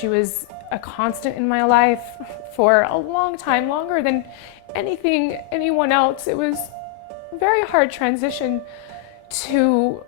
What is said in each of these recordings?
She was a constant in my life for a long time, longer than anyone else. It was a very hard transition to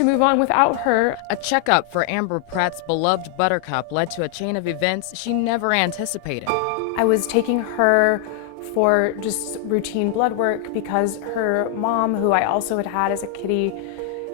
move on without her. A checkup for Amber Pratt's beloved Buttercup led to a chain of events she never anticipated. I was taking her for just routine blood work because her mom, who I also had had as a kitty,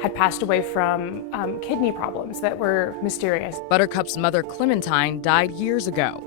had passed away from kidney problems that were mysterious. Buttercup's mother, Clementine, died years ago.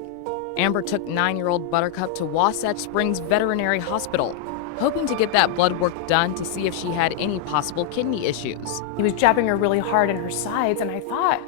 Amber took 9-year-old Buttercup to Wasatch Springs Veterinary Hospital, hoping to get that blood work done to see if she had any possible kidney issues. He was jabbing her really hard in her sides, and I thought,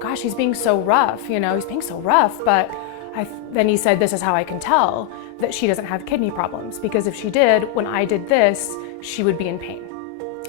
gosh, he's being so rough, he's being so rough, but then he said, this is how I can tell that she doesn't have kidney problems, because if she did, when I did this, she would be in pain.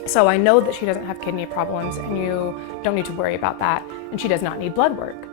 So I know that she doesn't have kidney problems, and you don't need to worry about that, and she does not need blood work.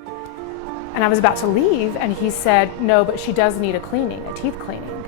And I was about to leave, and he said, no, but she does need a cleaning, a teeth cleaning.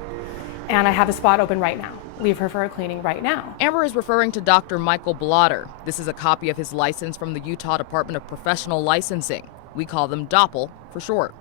And I have a spot open right now. Leave her for a cleaning right now. Amber is referring to Dr. Michael Blauer. This is a copy of his license from the Utah Department of Professional Licensing. We call them DOPL for short.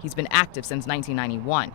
He's been active since 1991.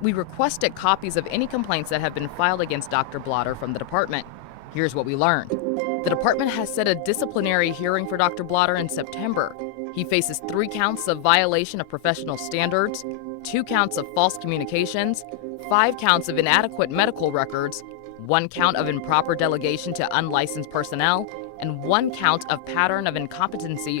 We requested copies of any complaints that have been filed against Dr. Blauer from the department. Here's what we learned. The department has set a disciplinary hearing for Dr. Blauer in September. He faces 3 counts of violation of professional standards, 2 counts of false communications, 5 counts of inadequate medical records, 1 count of improper delegation to unlicensed personnel, and 1 count of pattern of incompetency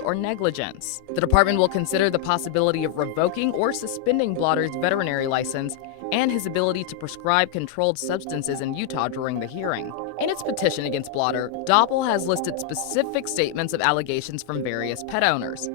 or negligence. The department will consider the possibility of revoking or suspending Blauer's veterinary license and his ability to prescribe controlled substances in Utah during the hearing. In its petition against Blauer, DOPL has listed specific statements of allegations from various pet owners.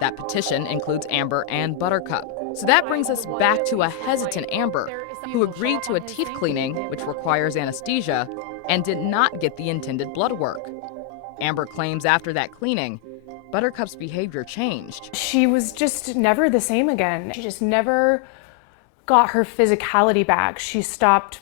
That petition includes Amber and Buttercup. So that brings us back to a hesitant Amber, who agreed to a teeth cleaning, which requires anesthesia, and did not get the intended blood work. Amber claims after that cleaning, Buttercup's behavior changed. She was just never the same again. She just never got her physicality back. She stopped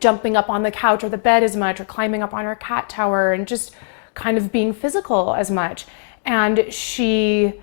jumping up on the couch or the bed as much, or climbing up on her cat tower, and just kind of being physical as much. And she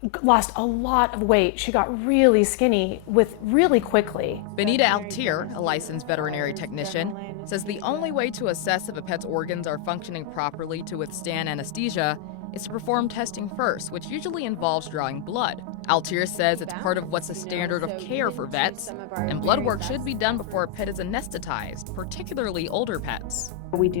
lost a lot of weight. She got really skinny really quickly. Benita Altier, a licensed veterinary technician, says the only way to assess if a pet's organs are functioning properly to withstand anesthesia is to perform testing first, which usually involves drawing blood. Altier says it's part of what's a standard of care for vets, and blood work should be done before a pet is anesthetized, particularly older pets. We do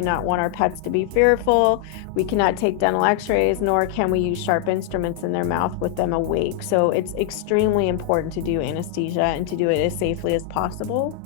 not want our pets to be fearful. We cannot take dental x-rays, nor can we use sharp instruments in their mouth with them awake. So it's extremely important to do anesthesia and to do it as safely as possible.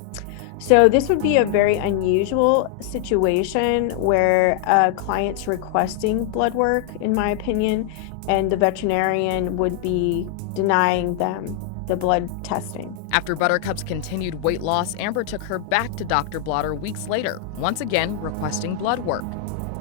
So this would be a very unusual situation where a client's requesting blood work, in my opinion, and the veterinarian would be denying them the blood testing. After Buttercup's continued weight loss, Amber took her back to Dr. Blauer weeks later, once again requesting blood work.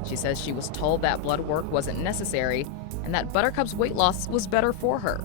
She says she was told that blood work wasn't necessary and that Buttercup's weight loss was better for her.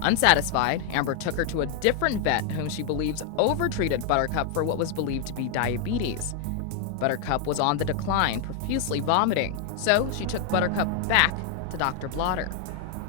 Unsatisfied, Amber took her to a different vet whom she believes overtreated Buttercup for what was believed to be diabetes. Buttercup was on the decline, profusely vomiting, so she took Buttercup back to Dr. Blauer.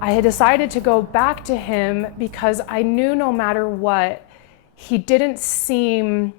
I had decided to go back to him because I knew no matter what, he didn't seem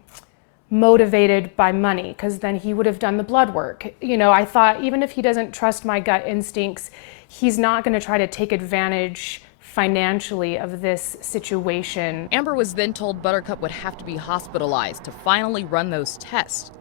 motivated by money, because then he would have done the blood work. I thought even if he doesn't trust my gut instincts, he's not going to try to take advantage financially of this situation. Amber was then told Buttercup would have to be hospitalized to finally run those tests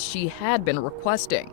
she had been requesting.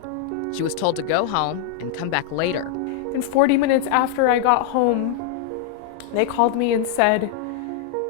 She was told to go home and come back later. And 40 minutes after I got home, they called me and said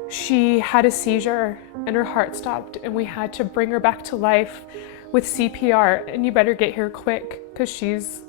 she had a seizure and her heart stopped, and we had to bring her back to life with CPR, and you better get here quick because she's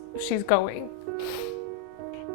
going.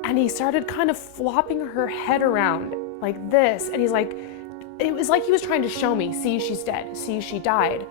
And he started kind of flopping her head around like this. And it was like he was trying to show me, see, she's dead, see, she died.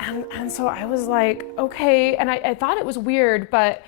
And so I was like, okay. And I thought it was weird, but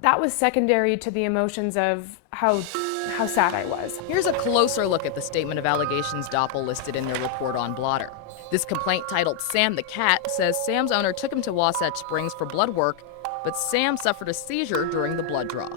that was secondary to the emotions of how sad I was. Here's a closer look at the statement of allegations DOPL listed in their report on Blauer. This complaint, titled Sam the Cat, says Sam's owner took him to Wasatch Springs for blood work, but Sam suffered a seizure during the blood draw.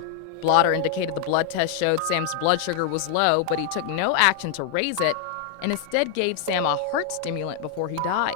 Blauer indicated the blood test showed Sam's blood sugar was low, but he took no action to raise it and instead gave Sam a heart stimulant before he died.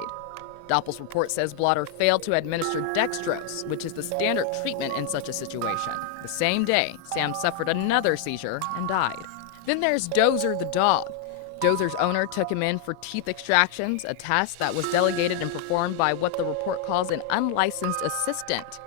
Doppel's report says Blauer failed to administer dextrose, which is the standard treatment in such a situation. The same day, Sam suffered another seizure and died. Then there's Dozer the dog. Dozer's owner took him in for teeth extractions, a task that was delegated and performed by what the report calls an unlicensed assistant.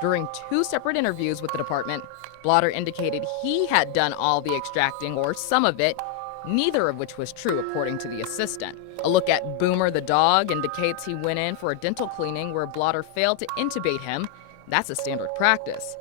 During 2 separate interviews with the department, Blauer indicated he had done all the extracting or some of it, neither of which was true according to the assistant. A look at Boomer the dog indicates he went in for a dental cleaning where Blauer failed to intubate him. That's a standard practice.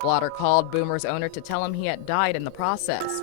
Blauer called Boomer's owner to tell him he had died in the process.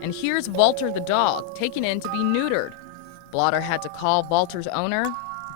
And here's Walter the dog, taken in to be neutered. Blauer had to call Walter's owner.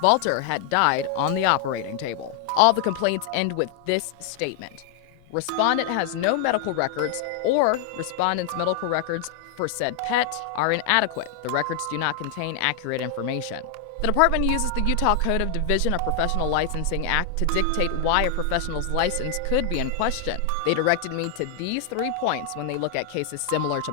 Walter had died on the operating table. All the complaints end with this statement. Respondent has no medical records, or respondent's medical records for said pet are inadequate. The records do not contain accurate information. The department uses the Utah Code of Division of Professional Licensing Act to dictate why a professional's license could be in question. They directed me to these 3 points when they look at cases similar to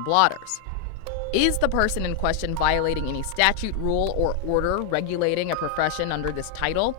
Blauer's. Is the person in question violating any statute, rule, or order regulating a profession under this title?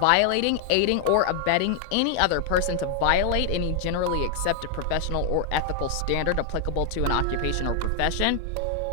Violating, aiding, or abetting any other person to violate any generally accepted professional or ethical standard applicable to an occupation or profession?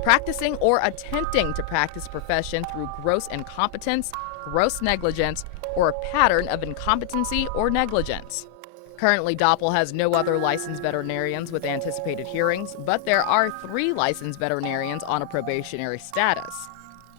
Practicing or attempting to practice a profession through gross incompetence, gross negligence, or a pattern of incompetency or negligence. Currently, Doppel has no other licensed veterinarians with anticipated hearings, but there are 3 licensed veterinarians on a probationary status.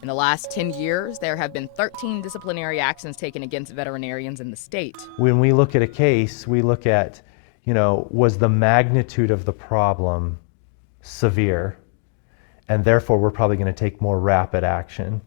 In the last 10 years, there have been 13 disciplinary actions taken against veterinarians in the state. When we look at a case, we look at, was the magnitude of the problem severe? And therefore, we're probably going to take more rapid action.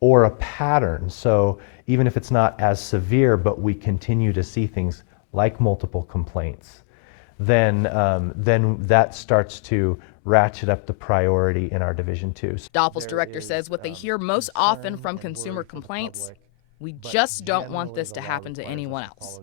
Or a pattern. So even if it's not as severe, but we continue to see things like multiple complaints, then that starts to ratchet up the priority in our Division 2. Doppel's director says what they hear most often from consumer complaints, we just don't want this to happen to anyone else.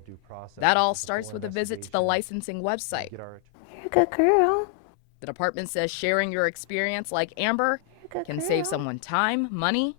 That all starts with a visit to the licensing website. You're a good girl. The department says sharing your experience like Amber can save someone time, money,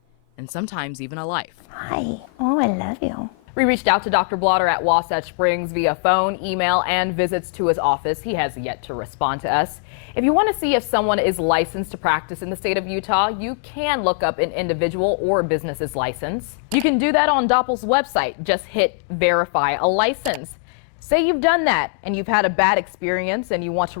and sometimes even a life. Hi. Oh, I love you. We reached out to Dr. Blauer at Wasatch Springs via phone, email, and visits to his office. He has yet to respond to us. If you want to see if someone is licensed to practice in the state of Utah, you can look up an individual or business's license. You can do that on Doppel's website. Just hit verify a license. Say you've done that and you've had a bad experience and you want to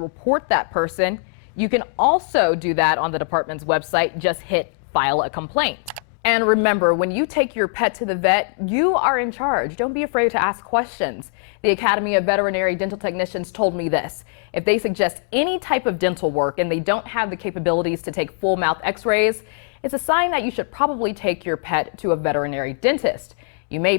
report that person. You can also do that on the department's website. Just hit file a complaint. And remember, when you take your pet to the vet, you are in charge. Don't be afraid to ask questions. The Academy of Veterinary Dental Technicians told me this. If they suggest any type of dental work and they don't have the capabilities to take full mouth x-rays, it's a sign that you should probably take your pet to a veterinary dentist. You may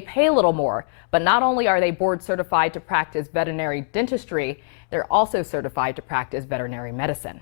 pay a little more, but not only are they board certified to practice veterinary dentistry, they're also certified to practice veterinary medicine.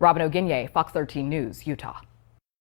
Robin O'Guinye, Fox 13 News, Utah.